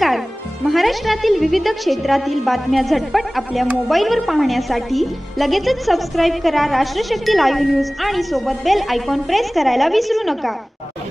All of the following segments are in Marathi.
नमस्कार. महाराष्ट्रातील विविध क्षेत्रातील बातम्या झटपट आपल्या मोबाईलवर पाहण्यासाठी लगेचच सबस्क्राईब करा राष्ट्रशक्ती लाईव्ह न्यूज आणि सोबत बेल आयकॉन प्रेस करायला विसरू नका.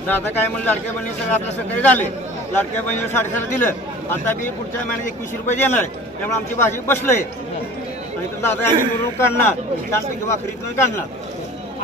दादा काय म्हणलं, लाडक्या बहिणी सगळं आपलं सहकार्य झाले. लाडक्या बहिणीला 7.5 दिलं. आता बी पुढच्या महिन्यात 21 रुपये देणार आहे. त्यामुळे आमची भाजी बसलंय आणि तर दादा आम्ही मिळून काढणार, त्यापैकी वाखरीतून काढणार.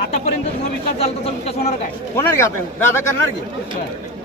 आतापर्यंत जो विकास झाला त्याचा विकास होणार काय? होणार की आता दादा करणार की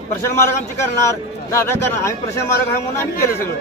प्रशासन मालक आमची करणार, दादा करणार. आम्ही प्रशासन मालक आहे म्हणून आम्ही केलं सगळं.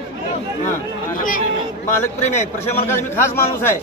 हां, मालक प्रेमी आहे. प्रशासन मालकाचा मी खास माणूस आहे.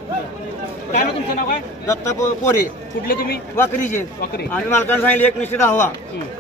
काय ना तुमचं नाव काय? दत्ता पोरे. कुठले तुम्ही? वाकरीचे. वाकरी. आणि मालकाने सांगितलं 1 निश्चित हवा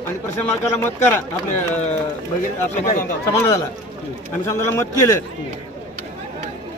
आणि प्रशासन मालकाला मत करा. आपल्या समाजाला आम्ही समाजाला मत केलं,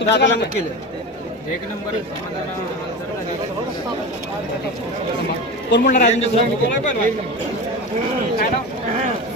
दादाला मत केलं. 1 नंबर कोण म्हणणार आहे? काय नाव?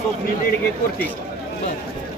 स्वप्नील देडगे कोर्टी.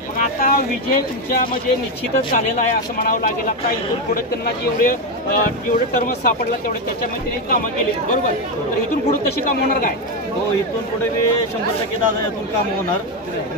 मग आता विजय तुमच्या म्हणजे निश्चितच झालेला आहे असं म्हणावं लागेल. आता इथून पुढे त्यांना जेवढे टर्म सापडला तेवढे त्याच्यामध्ये त्यांनी कामं केली, बरोबर? तर इथून पुढे तशी काम होणार काय? हो, इथून पुढे मी 100% दादा यातून काम होणार.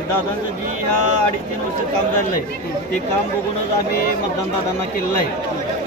दादांचं जी ह्या 2.5-3 वर्ष काम झालेलं आहे ते काम बघूनच आम्ही मतदान दादांना केलेलं आहे.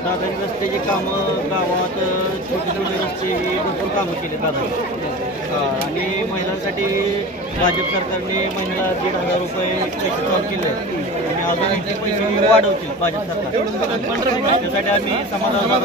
दादांनी रस्त्याची कामं, गावात छोटे छोटे रस्ते भरपूर कामं केले दादा. आणि महिलांसाठी भाजप सरकारने महिन्याला 1,500 रुपये पैसे चालू केले आणि अजून ते पैसे वाढवतील भाजप सरकार. त्यासाठी आम्ही समाजाला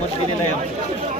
मत दिलेलं आहे.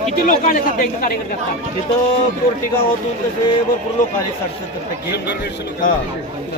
किती लोक आले सध्या कार्यकर्ते असतात तिथं कोर्टी गावातून तसे भरपूर लोक आले. 60-70%. हां,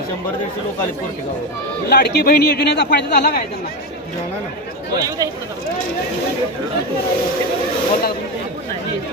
100-150 लोक आले कोर्टी गावात. लाडकी बहीण योजनेचा फायदा झाला काय त्यांना?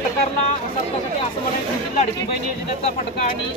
सरकारला सरकारसाठी असं म्हणायचं की लाडकी बहीण योजनेचा फटका आणि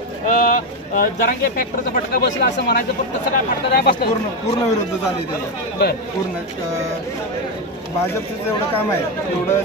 जरांगे फॅक्टरीचा फटका बसला असं म्हणायचं, पण तसं काय फटका नाही बसला. पूर्ण विरुद्ध झाली ते. पूर्ण भाजपचं जेवढं काम आहे तेवढं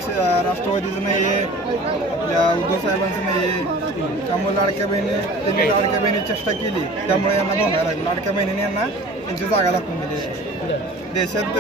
राष्ट्रवादीचं नाही आहे, आपल्या उद्धव साहेबांचं नाही आहे. त्यामुळे त्यांनी लाडक्या बहिणी चेष्टा केली, त्यामुळे यांना भोगायला लागलं. लाडक्या बहिणीने यांना त्यांची जागा दाखवून दिली. देशात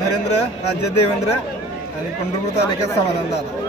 नरेंद्र, राज्यात देवेंद्र आणि पंढरपूर तालुक्यात समाधान झालं.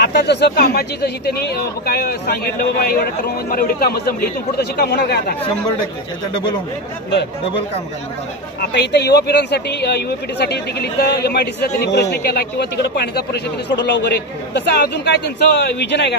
आता जसं कामाची जशी त्यांनी काय सांगितलं बाबा एवढ्या टर्ममध्ये मला एवढी कामं जमली, इथून पुढे तशी काम होणार काय? आता 100% त्याच्या डबल होणार, डबल काम करणार. आता इथं युवा पिढ्यांसाठी युवा पिढीसाठी देखील इथं MIDCचा त्यांनी प्रश्न केला किंवा तिकडे पाण्याचा प्रश्न त्यांनी सोडवला वगैरे. तसं अजून काय त्यांचं विजन आहे का?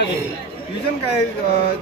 विजन काय,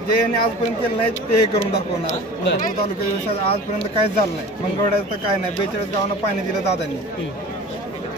जे यांनी आजपर्यंत केलं नाही ते करून दाखवणार. पंढरपूर तालुका व्यवसाय आजपर्यंत काहीच झालं नाही. मंगळवाड्यात तर काय नाही. 42 गावांना पाणी दिलं दादांनी.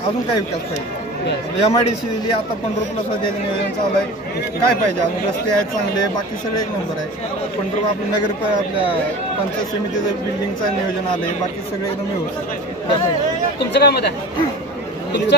अजून काय विकास पाहिजे? MIDC दिली, आता पंढरपूरला सध्या नियोजन चालू आहे. काय पाहिजे अजून? रस्ते आहेत चांगले, बाकी सगळे 1 नंबर आहे. पंढरपूर आपलं आपल्या पंचायत समितीचं बिल्डिंगचं नियोजन आलंय, बाकी सगळे एकदम व्यवस्थित. तुमचं काय मत आहे? तुमचं